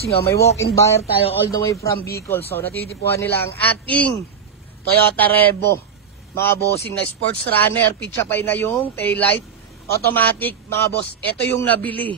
Kasi nga, may walk-in buyer tayo all the way from Bicol. So, natitipuhan nila ang ating Toyota Revo. Mga bossing na sports runner, pitsapay na yung taillight, automatic, mga boss. Ito yung nabili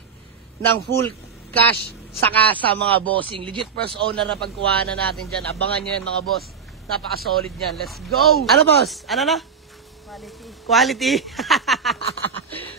ng full cash sa kasa, mga bossing. Legit first owner na pagkuha na natin dyan. Abangan nyo yan, mga boss. Napaka-solid yan. Let's go! Ano, boss? Ano na? Quality.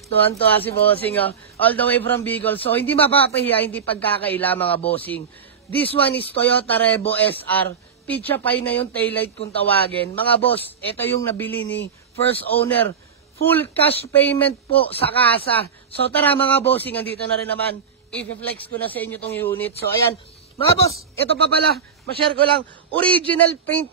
Tuwan-tuwa si bossing, oh. All the way from Bicol. So, hindi mapapahiya, hindi pagkakaila, mga bossing. This one is Toyota Revo SR. Pitsapay na yung taillight kung tawagin. Mga boss, ito yung nabili ni first owner. Full cash payment po sa kasa. So tara mga bossing, andito na rin naman. I-flex ko na sa inyo tong unit. So ayan, mga boss, ito pa pala, ma-share ko lang. Original paint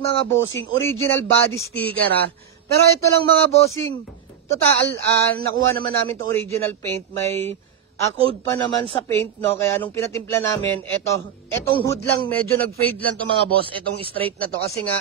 mga bossing, original body sticker ha. Pero ito lang mga bossing, total, nakuha naman namin to original paint. May code pa naman sa paint, no? Kaya nung pinatimpla namin, etong hood lang, medyo nag-fade lang to mga boss. Etong straight na to kasi nga,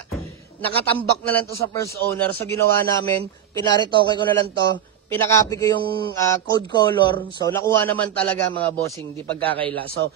nakatambak na lang to sa first owner. So ginawa namin, pinaritoke ko na lang to, pinakopy ko yung code color. So nakuha naman talaga mga bossing, di pagkakaila. So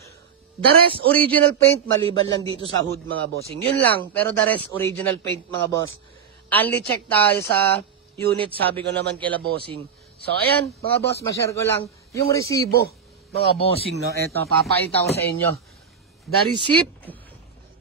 the rest original paint, maliban lang dito sa hood mga bossing. Yun lang, pero the rest original paint mga boss. Only check tayo sa unit, sabi ko naman kila bossing. So ayan mga boss, ma-share ko lang yung resibo mga bossing, no? Ito, papakita ko sa inyo. The receipt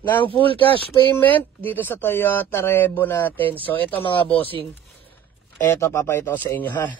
ng full cash payment dito sa Toyota Revo natin. So ito mga bossing, ito papakita ko sa inyo ha.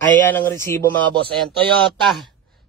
Ayan ang resibo mga boss. Ayan, Toyota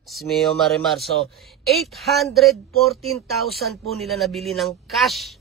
Smeo Marimar. So 814,000 po nila nabili ng cash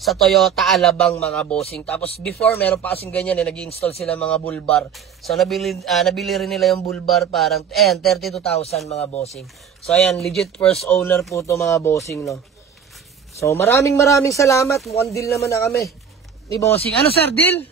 sa Toyota Alabang mga bossing. Tapos before, meron pa kasing ganyan, nag-install sila mga bull bar. So nabili rin nila yung bull bar, parang 32,000 mga bossing. So ayan, legit first owner po to mga bossing, no. So maraming salamat. Mukhang deal naman na kami ni bossing. Ano sir, deal?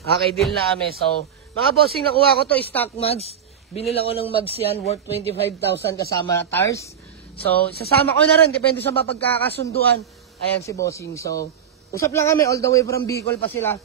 Okay, deal na kami. So mga bossing, nakuha ko to stock mugs. Binila ko ng mugs yan, worth 25,000 kasama tires. So sasama ko na rin, depende sa mapagkakasunduan. Ayan si bossing. So, usap lang kami, all the way from Bicol pa sila.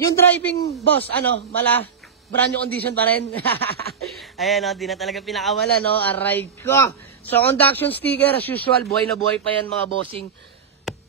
Yung driving, boss, brand new condition pa rin. Ayan, no, di na talaga pinakawala, no? Aray ko. So, conduction sticker, as usual, buhay na buhay pa yan, mga bossing.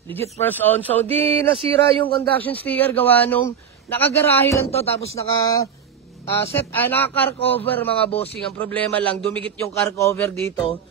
Legit first own. So, di nasira yung conduction sticker, gawa nung nakagarahe lang to, tapos naka-car cover, mga bossing. Ang problema lang, dumikit yung car cover dito.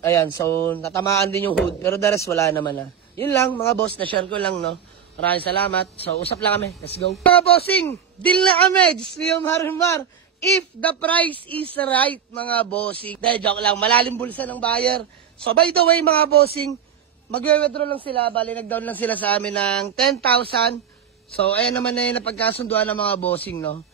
Ayan, so, natamaan din yung hood, pero the rest, wala naman, ha. Yun lang mga boss, na-share ko lang, no. Maraming salamat. So, usap lang kami. Let's go. Mga bossing, deal na kami. Just yung Marimar. If the price is right, mga bossing. Dahil joke lang, malalim bulsa ng buyer. So, by the way, mga bossing, mag-withdraw lang sila. Bali, nag-down lang sila sa amin ng 10,000. So, ayan naman na yung napagkasunduan ng mga bossing, no.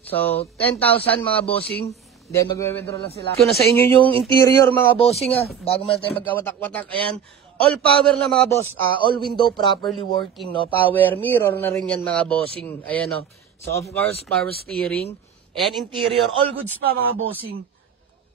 So, 10,000 mga bossing. Then, mag-withdraw lang sila. Ito na sa inyo yung interior, mga bossing, ha. Bago man tayo magkawatak-watak. Ayan. All power na mga boss, all window properly working, no? Power mirror na rin yan mga bossing. Ayan, no? So, of course, power steering. And interior, all goods pa mga bossing.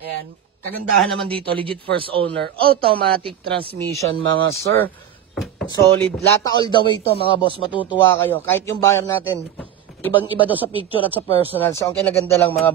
Ayan, kagandahan naman dito, legit first owner. Automatic transmission mga sir. Solid, lata all the way to mga boss, matutuwa kayo. Kahit yung buyer natin, ibang-iba daw sa picture at sa personal. So, ang kinaganda lang mga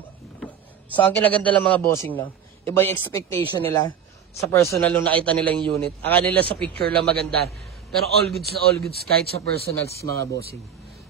bossing, no? Iba yung expectation nila sa personal nung nakita nila yung unit. Akala nila sa picture lang maganda. Pero all goods na all goods kahit sa personals mga bossing.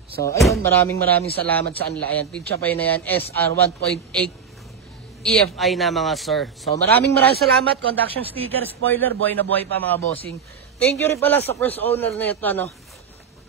So, ayun, maraming salamat sa kanila. Ayan, pitsapay na yan. SR 1.8 EFI na mga sir. So, maraming salamat. Conduction sticker, spoiler, buhay na buhay pa mga bossing. Thank you rin pala sa first owner na ito, no?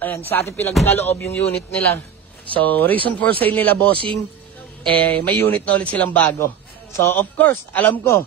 Ayan, sa ating pinagkaloob yung unit nila. So, reason for sale nila bossing, may unit na ulit silang bago. So, of course, alam ko,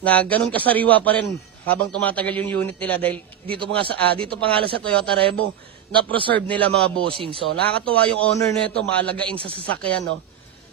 na ganun kasariwa pa rin habang tumatagal yung unit nila dahil dito pa nga sa Toyota Revo na preserve nila mga bossing. So nakakatuwa yung owner nito, maalagain sa sasakyan, no.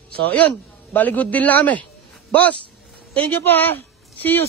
So yun, bali good deal na kami. Boss, thank you po ha. See you.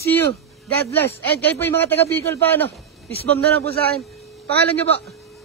God bless. And kayo po yung mga taga Bicol pa, no. Isbam na lang po sa akin. Pangalan niyo po?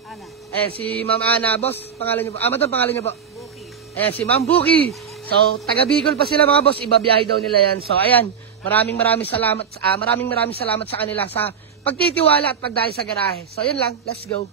Ana. Si Ma'am Ana, boss, pangalan niyo po. Madam, pangalan niyo po? Buki. Si Ma'am Buki. So taga Bicol pa sila mga boss, ibabiyahe daw nila yan. So ayan. Maraming salamat sa kanila sa pagtitiwala at pagdayo sa garahe. So yun lang, let's go.